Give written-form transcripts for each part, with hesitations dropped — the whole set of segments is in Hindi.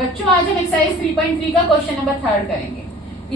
बच्चों आज हम एक्सरसाइज 3.3 का क्वेश्चन नंबर 3 करेंगे।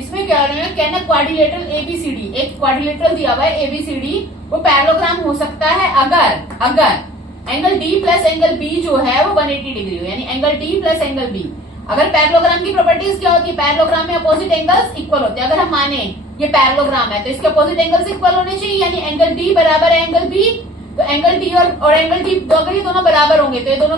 इसमें क्या रहे हैं, कैन अ क्वाड्रिलेटरल एबीसीडी, एक क्वाड्रिलेटरल दिया हुआ है एबीसीडी, वो पैरेललोग्राम हो सकता है अगर angle D plus angle B जो है वो 180 डिग्री हो, यानी angle D plus angle B. अगर पैरेललोग्राम की प्रॉपर्टीज क्या होती है, पैरेललोग्राम में अपोजिट एंगल्स इक्वल होते हैं। अगर हम माने ये पैरेललोग्राम है तो इसके अपोजिट एंगल्स इक्वल होने चाहिए, यानी एंगल डी बराबर है एंगल बी, तो एंगल डी और एंगल डी अगर ये दोनों बराबर होंगे तो ये दोनों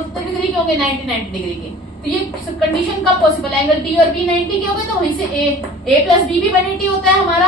कितने डिग्री के होंगे, 90 डिग्री के। तो ये कंडीशन कब पॉसिबल है, एंगल डी और बी 90 के हो गए तो वहीं से ए प्लस बी भी 180 होता है हमारा।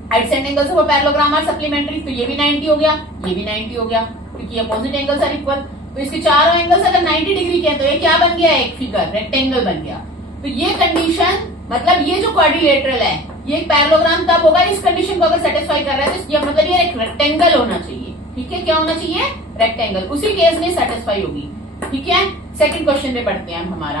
Adjacent angles of parallelogram are supplementary, तो ये भी 90 हो गया, ये भी 90 हो गया, क्योंकि अपोजिट एंगल्स आर इक्वल। तो इसके चारों एंगल्स अगर 90 डिग्री के हैं तो ये क्या बन गया, एक फिगर रेक्टेंगल बन गया। तो ये कंडीशन मतलब ये जो क्वाड्रिलेटरल है ये एक पैरेललोग्राम तब होगा, इस कंडीशन को अगर सेटिस्फाई कर रहा है तो मतलब ये एक रेक्टेंगल होना चाहिए। ठीक है, क्या होना चाहिए, रेक्टेंगल। उसी केस में सेटिस्फाई होगी। ठीक है, सेकंड क्वेश्चन पे पढ़ते हैं हम हमारा।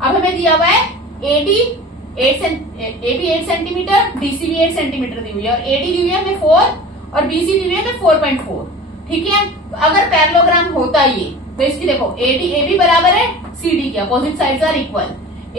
अब हमें दिया हुआ है एडी 8 सेंटीमीटर, डीसी भी 8 सेंटीमीटर दी हुई है, और एडी दी हुई है हमें 4 और बीसी दी हुई है हमें 4.4। ठीक है, तो अगर पैरेललोग्राम होता ये तो इसकी देखो एबी बराबर है सीडी के, opposite sides are equal.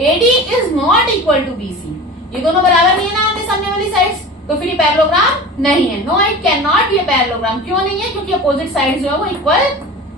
AD is not equal to BC, ये दोनों बराबर नहीं है ना आमने सामने वाली साइड्स, तो फिर ये पैरेललोग्राम नहीं है। No, it can not be a parallelogram. क्यों नहीं है, क्योंकि अपोजिट साइड्स जो है वो इक्वल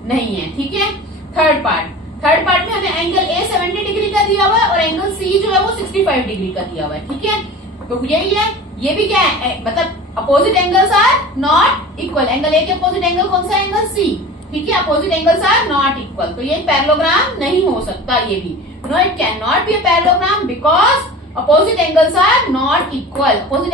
नहीं है। ठीक है, थर्ड पार्ट में हमें एंगल ए 70 डिग्री का दिया हुआ है और एंगल सी जो है वो 65 डिग्री का दिया हुआ है। ठीक है, तो यही है, ये भी क्या है, मतलब opposite angles are not equal. Angle A के अपोजिट एंगल कौन सा, एंगल सी। ठीक है, opposite angles are not equal, तो ये पैरेललोग्राम नहीं हो सकता। ये भी no, it can not be a parallelogram because opposite angles are not equal. Opposite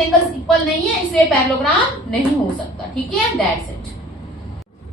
angles equal नहीं है, इसलिए पैरेललोग्राम नहीं हो सकता। ठीक है, दैट्स इट।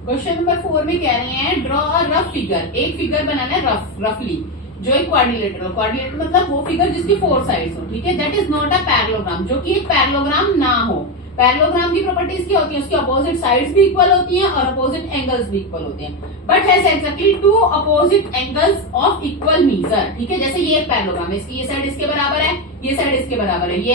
क्वेश्चन नंबर 4 में कह रहे हैं ड्रॉ अ रफ फिगर, एक फिगर बनाना है रफली जो एक क्वाड्रिलेटरल मतलब वो फिगर जिसकी 4 साइड्स हो। ठीक है, that is not a parallelogram, जो कि एक पैरेललोग्राम ना हो। पैरेललोग्राम की प्रॉपर्टीज क्या होती है, उसकी अपोजिट साइड्स भी इक्वल होती हैं और अपोजिट एंगल्स भी इक्वल होते हैं, but has exactly 2 opposite angles of equal major. ठीक है, जैसे ये एक पैरेललोग्राम है, इसकी ये साइड इसके बराबर है, ये साइड इसके बराबर है, ये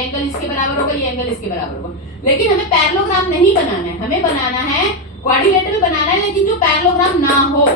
एंगल इसके बराबर होगा, ये एंगल इसके बराबर होगा। लेकिन हमें पैरेललोग्राम नहीं बनाना है, हमें बनाना है क्वाड्रिलेटरल बनाना है, लेकिन जो पैरेललोग्राम ना हो,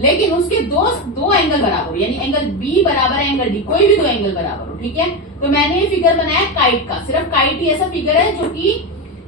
लेकिन उसके दो एंगल बराबर हो, यानी एंगल बी बराबर है एंगल डी, कोई भी 2 एंगल बराबर हो। ठीक है, तो मैंने ये फिगर बनाया काइट का, सिर्फ काइट ही ऐसा फिगर है जो कि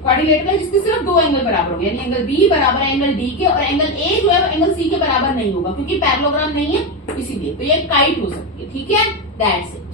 क्वाड्रिलेटरल है जिसके सिर्फ 2 एंगल बराबर होंगे, यानी एंगल बी बराबर है एंगल डी के, और एंगल ए जो है वो एंगल सी के बराबर नहीं होगा, क्योंकि पैरेललोग्राम नहीं है इसीलिए। तो ये काइट हो सकती है। ठीक है, दैट्स इट।